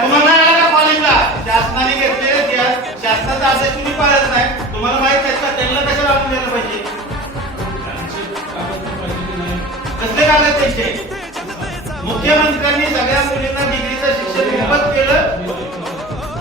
तुम्हाला नाही आला का कॉलेजला? शासनाने घेतलेले शासनाचा आदेश तुम्ही पाळत नाही. तुम्हाला माहित आहे का त्यांना कशाला आपण द्यायला पाहिजे? कसले कागद त्यांचे? मुख्यमंत्र्यांनी सगळ्या मुलींना डिग्रीचं शिक्षण मोफत केलं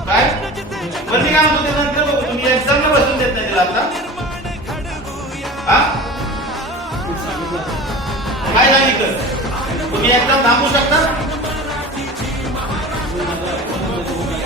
काय? वरती काय म्हणतो ते नंतर बघू. तुम्ही एक्झामला बसून देत नाही त्याला आता हा? काय सांगितलं? तुम्ही एक्झाम थांबवू शकता?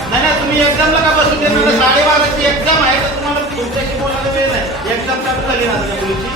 नाही तुम्ही एक्झामला का बसून देत नाही? 12:30ची एक्झाम आहे तर तुम्हाला तुमच्याशी बोलायला वेळ नाही. एक्झाम चालू झाली ना मुलीची.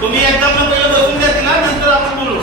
तुम्ही एक्झामला पहिले बसून द्या तिला, नंतर आपण बोलू.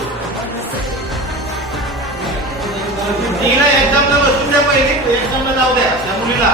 तिला एक्झामला बसून द्या पहिले, एक्झामला जाऊ द्या त्या मुलीला.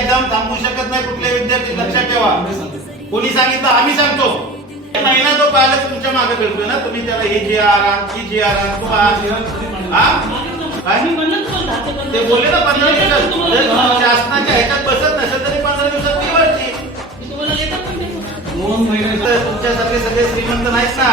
एक्झाम थांबवू शकत नाही कुठले विद्यार्थी, लक्षात ठेवा. कोणी सांगितलं? आम्ही सांगतो. महिना जो पाहिला तुमच्या मागे भेटतोय ना, तुम्ही त्याला हे जे आराम ती जे आराम ते बोलले ना 15 दिवसात. जर शासनाच्या ह्याच्यात बसत नसेल तरी 15 दिवसात ती वरची. तुमच्या सगळे श्रीमंत नाहीत ना.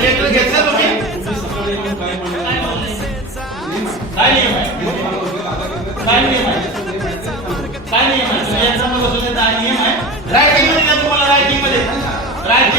लेटर घेतलं तुम्ही? काय नियम आहे? काय नियम आहे? काय नियम आहे? एक्झामला बसून नियम आहे. रायटिंग मध्ये द्या तुम्हाला. रायटिंग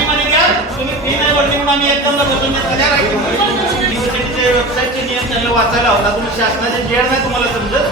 मध्ये द्या. तुम्ही फी नाही भरली म्हणून आम्ही एक्झामला बसून देत नाही. युनिव्हर्सिटीचे वेबसाईटचे नियम त्यांना वाचायला होता. तुम्ही शासनाचे जेड नाही तुम्हाला समजत?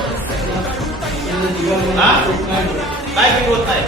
काय फिट होत नाही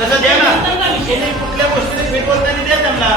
तसं द्या ना. कुठल्या गोष्टीने फिट होत नाही द्या त्यांना.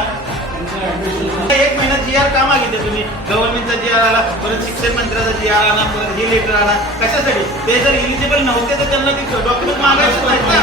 1 महिना GR का मागितले तुम्ही? गव्हर्नमेंटचा GR आला, परत शिक्षण मंत्र्याचा GR आला, परत हे लेटर आला. कशासाठी? ते जर इलिजिबल नव्हते तर त्यांना डॉक्युमेंट मागायचं नाहीत ना.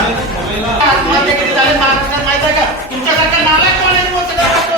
आत्महत्या किती झाले महाराष्ट्रात माहित आहे का? तुमच्यासारख्या नालायक कॉलेज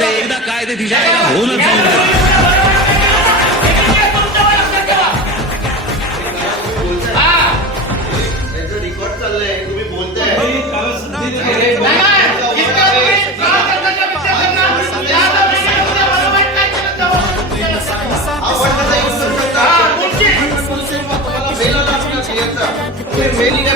एकदा काय ते दिसायला होऊनच रेकॉर्ड चाललंय, तुम्ही बोलताय.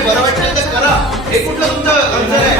बरं वाटलं तर करा. हे कुठलं तुमचं आन्सर आहे?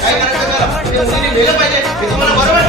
काय करायचं करा. मुलीने लिहिलं पाहिजे. हे तुम्हाला बरोबर